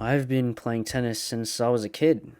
I've been playing tennis since I was a kid,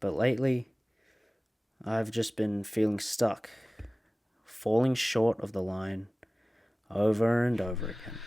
but lately I've just been feeling stuck, falling short of the line over and over again.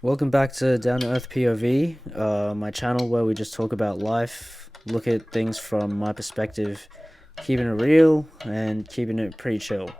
Welcome back to Down To Earth POV, my channel where we just talk about life, look at things from my perspective, keeping it real and keeping it pretty chill.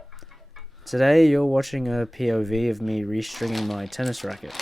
Today you're watching a POV of me restringing my tennis racket.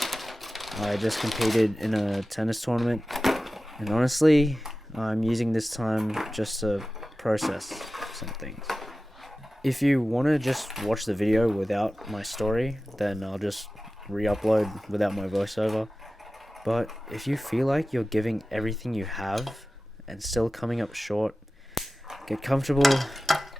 I just competed in a tennis tournament, and honestly, I'm using this time just to process some things. If you want to just watch the video without my story, then I'll just re-upload without my voiceover. But if you feel like you're giving everything you have and still coming up short, get comfortable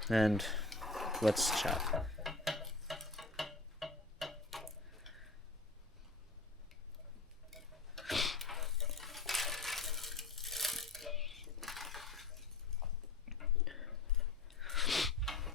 and let's chat.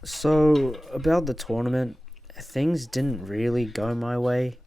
So, about the tournament, things didn't really go my way.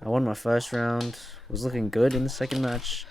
I won my first round, was looking good in the second match,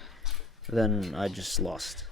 but then I just lost.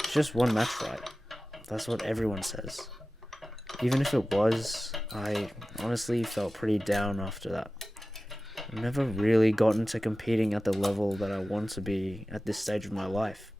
It's just one match, right? That's what everyone says. Even if it was, I honestly felt pretty down after that. I've never really gotten to competing at the level that I want to be at this stage of my life.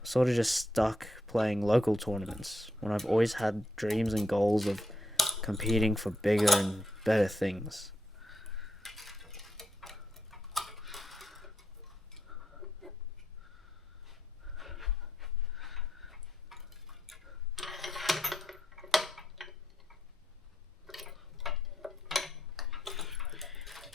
I'm sort of just stuck playing local tournaments when I've always had dreams and goals of competing for bigger and better things.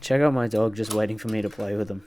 Check out my dog just waiting for me to play with him.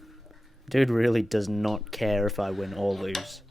Dude really does not care if I win or lose.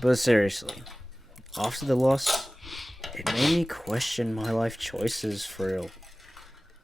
But seriously, after the loss, it made me question my life choices for real.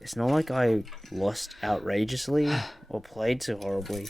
It's not like I lost outrageously or played too horribly.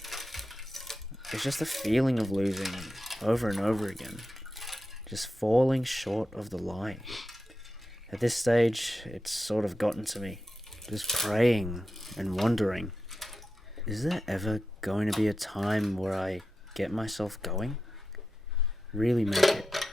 It's just the feeling of losing over and over again. Just falling short of the line. At this stage, it's sort of gotten to me. Just praying and wondering, is there ever going to be a time where I get myself going? Really make it.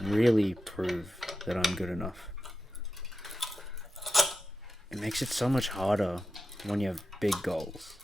Really prove that I'm good enough. It makes it so much harder when you have big goals,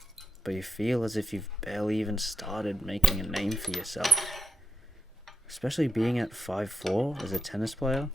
but you feel as if you've barely even started making a name for yourself. Especially being at 5'4" as a tennis player,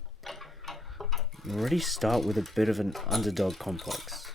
you already start with a bit of an underdog complex.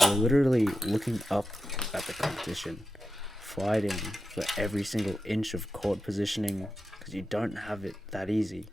You're literally looking up at the competition, fighting for every single inch of court positioning because you don't have it that easy.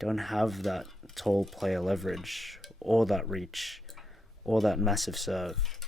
Don't have that tall player leverage, or that reach, or that massive serve.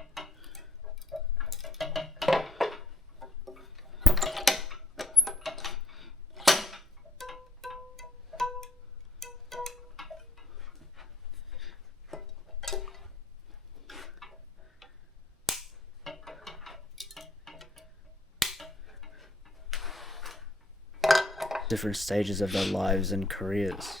different stages of their lives and careers.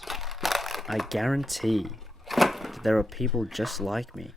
I guarantee that there are people just like me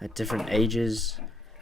at different ages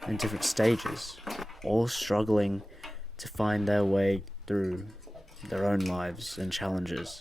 and different stages, all struggling to find their way through their own lives and challenges.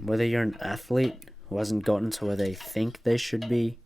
Whether you're an athlete who hasn't gotten to where they think they should be,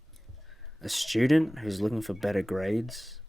a student who's looking for better grades,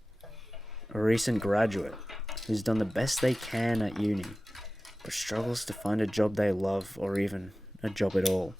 a recent graduate who's done the best they can at uni but struggles to find a job they love or even a job at all.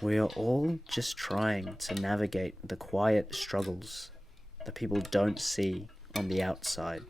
We are all just trying to navigate the quiet struggles that people don't see on the outside.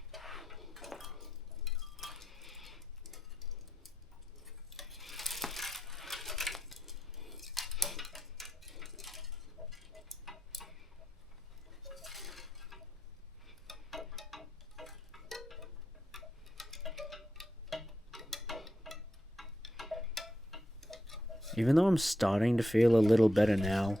Even though I'm starting to feel a little better now,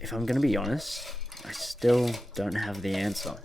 if I'm gonna be honest, I still don't have the answer.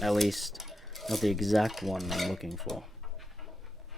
At least, not the exact one I'm looking for.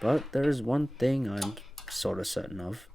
But there is one thing I'm sort of certain of,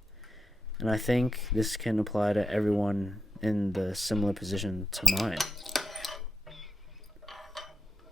and I think this can apply to everyone in the similar position to mine.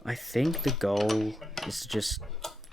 I think the goal is to just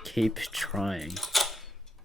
keep trying,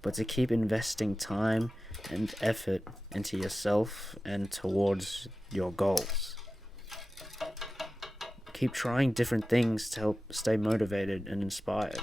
but to keep investing time and effort into yourself and towards your goals. Keep trying different things to help stay motivated and inspired.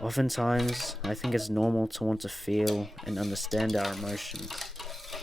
Oftentimes, I think it's normal to want to feel and understand our emotions.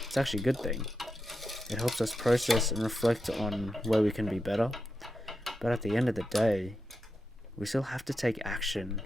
It's actually a good thing. It helps us process and reflect on where we can be better. But at the end of the day, we still have to take action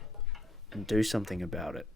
and do something about it.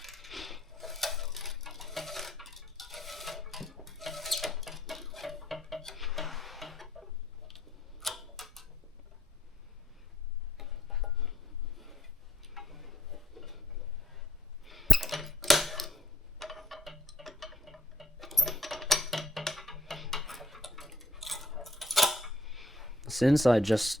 Since I just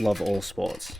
love all sports,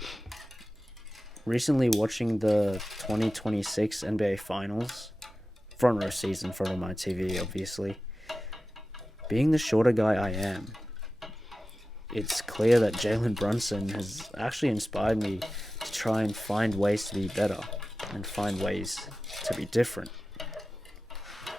recently watching the 2026 NBA Finals, front row seats in front of my TV, obviously, being the shorter guy I am, it's clear that Jalen Brunson has actually inspired me to try and find ways to be better and find ways to be different.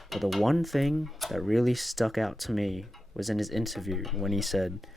But the one thing that really stuck out to me was in his interview when he said,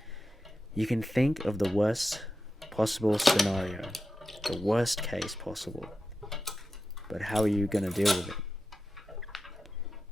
"You can think of the worst possible scenario, the worst case possible, but how are you going to deal with it?"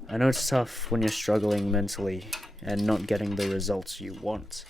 I know it's tough when you're struggling mentally and not getting the results you want,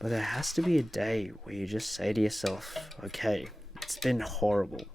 but there has to be a day where you just say to yourself, okay, it's been horrible,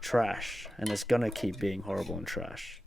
trash, and it's going to keep being horrible and trash,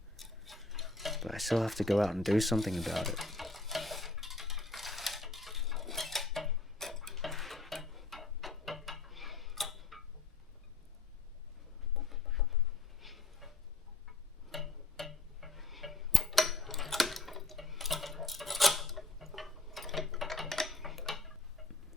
but I still have to go out and do something about it.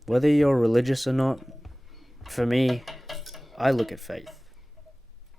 Whether you're religious or not, for me, I look at faith.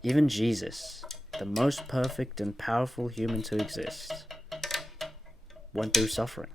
Even Jesus, the most perfect and powerful human to exist, went through suffering.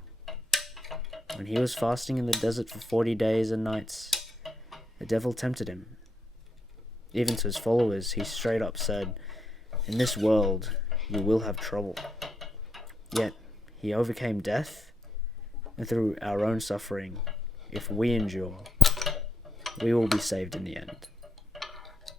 When he was fasting in the desert for 40 days and nights, the devil tempted him. Even to his followers, he straight up said, "In this world, you will have trouble." Yet, he overcame death, and through our own suffering, if we endure, we will be saved in the end.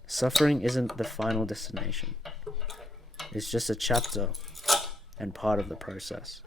Suffering isn't the final destination. It's just a chapter and part of the process.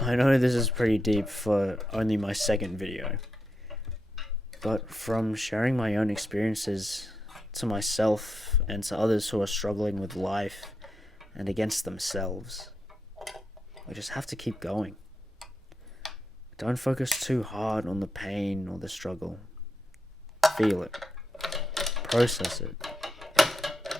I know this is pretty deep for only my second video, but from sharing my own experiences to myself and to others who are struggling with life and against themselves, we just have to keep going. Don't focus too hard on the pain or the struggle. Feel it, process it,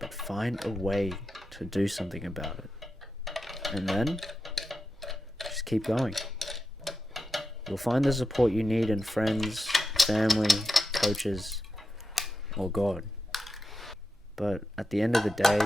but find a way to do something about it. And then keep going. You'll find the support you need in friends, family, coaches, or God. But at the end of the day,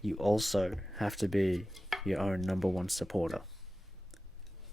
you also have to be your own number one supporter.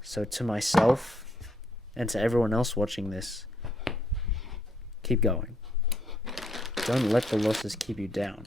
So to myself, And to everyone else watching this, keep going. Don't let the losses keep you down.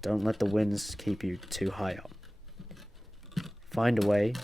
Don't let the wins keep you too high up. Find a way,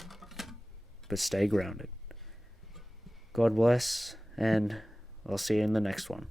but stay grounded. God bless, and I'll see you in the next one.